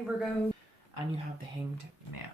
Hey Virgo, and you have the Hanged Man.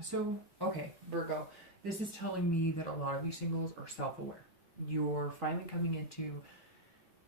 So, okay, Virgo, this is telling me that a lot of you singles are self-aware. You're finally coming into,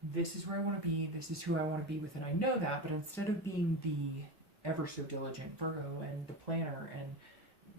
this is where I want to be, this is who I want to be with, and I know that, but instead of being the ever so diligent Virgo and the planner and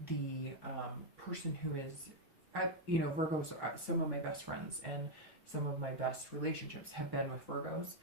the person who is, Virgos, some of my best friends and some of my best relationships have been with Virgos,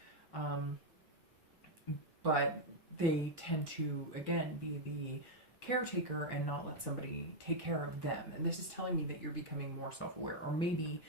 but they tend to, again, be the caretaker and not let somebody take care of them. And this is telling me that you're becoming more self-aware. Or maybe,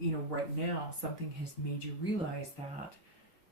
right now, something has made you realize that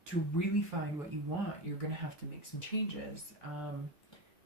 to really find what you want, you're going to have to make some changes.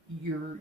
You're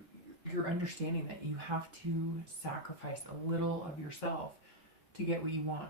understanding that you have to sacrifice a little of yourself to get what you want.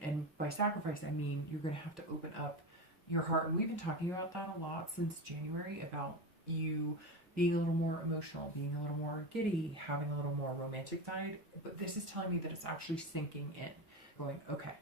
And by sacrifice, I mean you're going to have to open up your heart. And we've been talking about that a lot since January, about you being a little more emotional, being a little more giddy, having a little more romantic side. But this is telling me that it's actually sinking in, going, okay,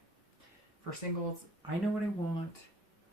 for singles, I know what I want,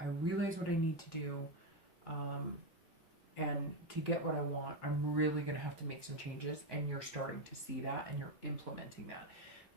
I realize what I need to do, and to get what I want, I'm really going to have to make some changes, and you're starting to see that, and you're implementing that.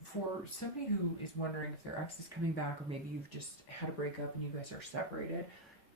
For somebody who is wondering if their ex is coming back, or maybe you've just had a breakup and you guys are separated,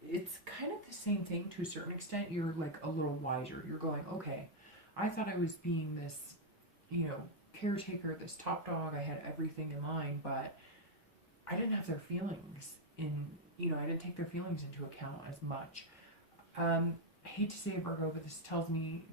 it's kind of the same thing to a certain extent. You're like a little wiser. You're going, okay, I thought I was being this, caretaker, this top dog. I had everything in line, but I didn't have their feelings I didn't take their feelings into account as much. I hate to say it, Virgo, but this tells me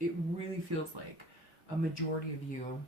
it really feels like a majority of you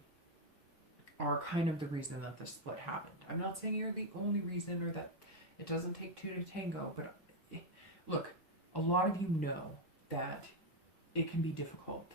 are kind of the reason that this split happened. I'm not saying you're the only reason or that it doesn't take two to tango, but look, a lot of you know that it can be difficult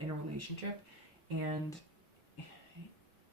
in a relationship, and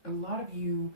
a lot of you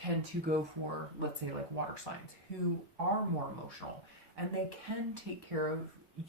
tend to go for, let's say, like water signs who are more emotional, and they can take care of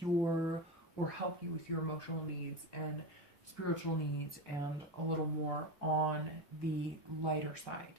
or help you with your emotional needs and spiritual needs and a little more on the lighter side.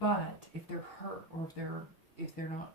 But if they're hurt, or if they're not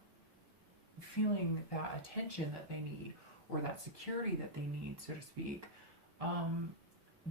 feeling that attention that they need, or that security that they need, so to speak,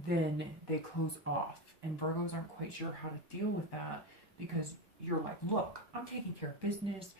then they close off. And Virgos aren't quite sure how to deal with that, because you're like, look, I'm taking care of business,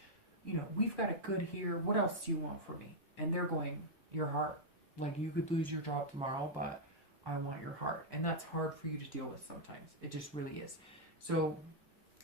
we've got it good here, what else do you want from me? And they're going, your heart. Like, you could lose your job tomorrow, but I want your heart. And that's hard for you to deal with sometimes. It just really is. So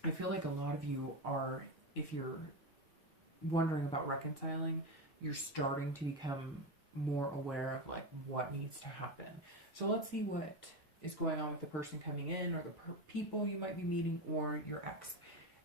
I feel like a lot of you are, if you're wondering about reconciling, you're starting to become more aware of like what needs to happen. So let's see what is going on with the person coming in, or the people you might be meeting, or your ex.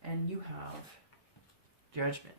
And you have Judgment.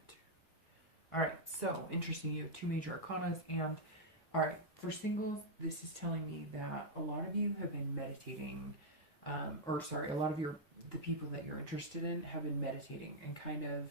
All right, so interesting. You have two major arcanas. And all right, for singles, this is telling me that a lot of you have been meditating, a lot of the people that you're interested in have been meditating, and kind of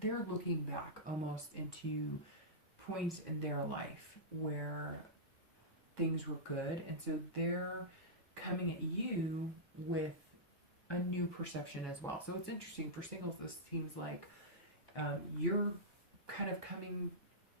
they're looking back almost into points in their life where things were good, and so they're coming at you with a new perception as well. So it's interesting for singles. This seems like you're kind of coming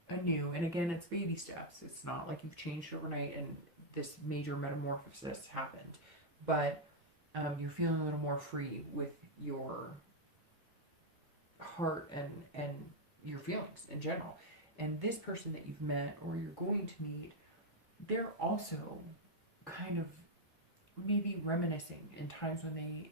anew, and again, it's baby steps. It's not like you've changed overnight and this major metamorphosis happened, but you're feeling a little more free with your heart and your feelings in general. And this person that you've met, or you're going to meet, they're also kind of maybe reminiscing in times when they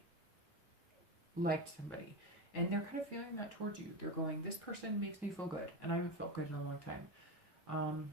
liked somebody, and they're kind of feeling that towards you. They're going, this person makes me feel good, and I haven't felt good in a long time.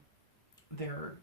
They're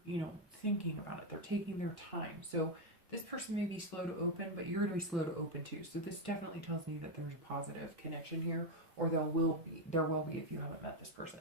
thinking about it, they're taking their time. So this person may be slow to open, but you're going to be slow to open too. So this definitely tells me that there's a positive connection here, or there will be if you haven't met this person.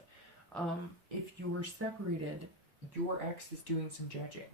If you were separated, your ex is doing some judging,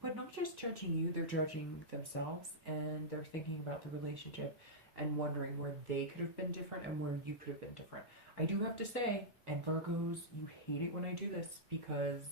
but not just judging you, they're judging themselves, and they're thinking about the relationship and wondering where they could have been different and where you could have been different. I do have to say, and Virgos, you hate it when I do this, because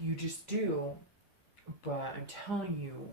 you just do, but I'm telling you,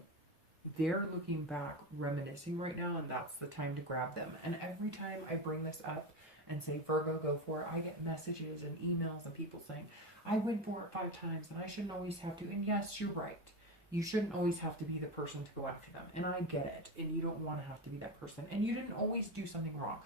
they're looking back, reminiscing right now, and that's the time to grab them. And every time I bring this up, and say, Virgo, go for it. I get messages and emails and people saying, I went for it 5 times and I shouldn't always have to. And yes, you're right. You shouldn't always have to be the person to go after them. And I get it. And you don't want to have to be that person. And you didn't always do something wrong.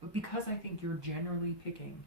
But because I think you're generally picking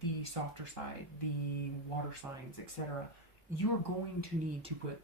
the softer side, the water signs, etc., you're going to need to put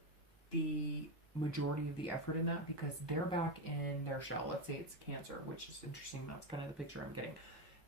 the majority of the effort in that because they're back in their shell. Let's say it's Cancer, which is interesting. That's kind of the picture I'm getting.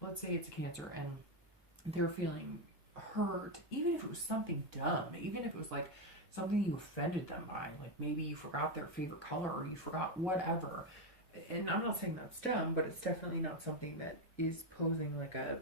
Let's say it's a Cancer and they're feeling hurt, even if it was something dumb, even if it was like something you offended them by, like maybe you forgot their favorite color or you forgot whatever. And I'm not saying that's dumb, but it's definitely not something that is posing like a,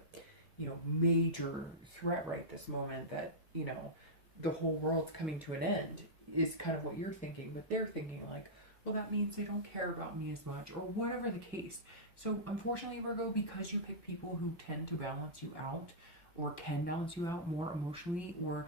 you know, major threat right this moment that, you know, the whole world's coming to an end is kind of what you're thinking, but they're thinking like, well, that means they don't care about me as much or whatever the case. So unfortunately, Virgo, because you pick people who tend to balance you out or can balance you out more emotionally, or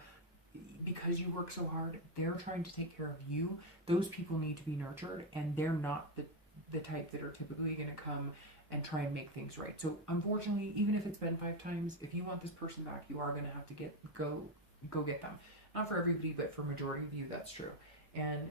because you work so hard, they're trying to take care of you. Those people need to be nurtured, and they're not the type that are typically going to come and try and make things right. So unfortunately, even if it's been 5 times, if you want this person back, you are going to have to go get them. Not for everybody, but for majority of you, that's true. And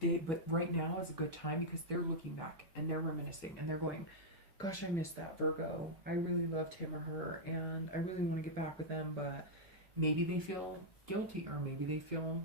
but right now is a good time because they're looking back and they're reminiscing and they're going, gosh, I missed that Virgo. I really loved him or her and I really want to get back with them, but maybe they feel guilty or maybe they feel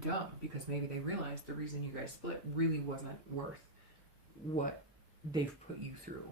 dumb because maybe they realize the reason you guys split really wasn't worth what they've put you through.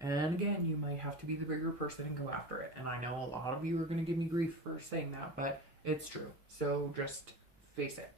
And again, you might have to be the bigger person and go after it. And I know a lot of you are going to give me grief for saying that, but it's true. So just face it.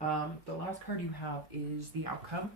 The last card you have is the Outcome.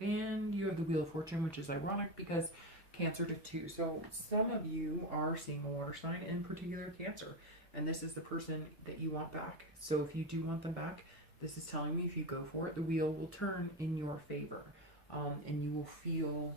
And you have the Wheel of Fortune, which is ironic because Cancer did too. So some of you are seeing a water sign, in particular Cancer. And this is the person that you want back. So if you do want them back, this is telling me if you go for it, the wheel will turn in your favor. And you will feel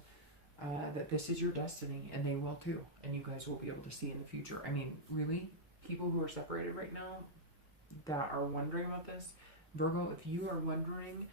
that this is your destiny, and they will too. And you guys will be able to see in the future. I mean, really, people who are separated right now that are wondering about this, Virgo, if you are wondering,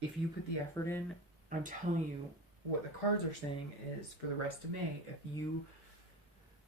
if you put the effort in, I'm telling you what the cards are saying is for the rest of May, if you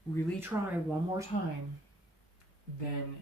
really try one more time, then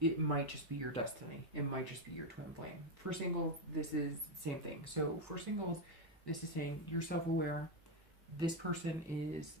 it might just be your destiny. It might just be your twin flame. For singles, this is the same thing. So for singles, this is saying you're self-aware. This person is,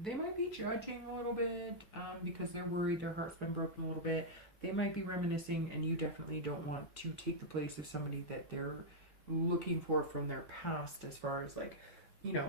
they might be judging a little bit because they're worried their heart's been broken a little bit. They might be reminiscing, and you definitely don't want to take the place of somebody that they're looking for from their past, as far as like, you know,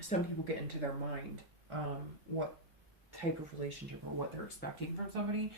some people get into their mind what type of relationship or what they're expecting from somebody,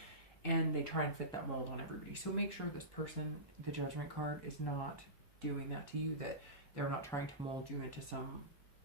and they try and fit that mold on everybody. So make sure this person, the Judgment card, is not doing that to you, that they're not trying to mold you into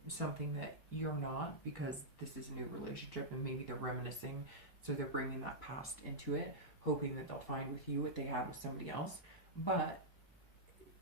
something that you're not, because this is a new relationship and maybe they're reminiscing, so they're bringing that past into it, hoping that they'll find with you what they had with somebody else. But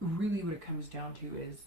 really what it comes down to is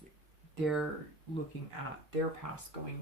they're looking at their past going,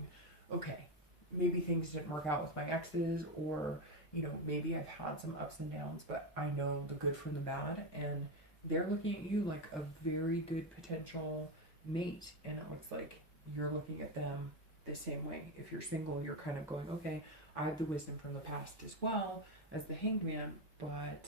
okay, maybe things didn't work out with my exes, or, you know, maybe I've had some ups and downs, but I know the good from the bad, and they're looking at you like a very good potential mate, and it looks like you're looking at them the same way. If you're single, you're kind of going, okay, I have the wisdom from the past as well as the Hanged Man, but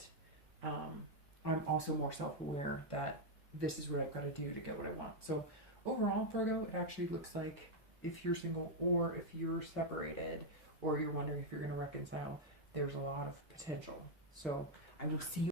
I'm also more self-aware that this is what I've got to do to get what I want. So overall, Virgo, it actually looks like if you're single or if you're separated or you're wondering if you're going to reconcile, there's a lot of potential. So I will see you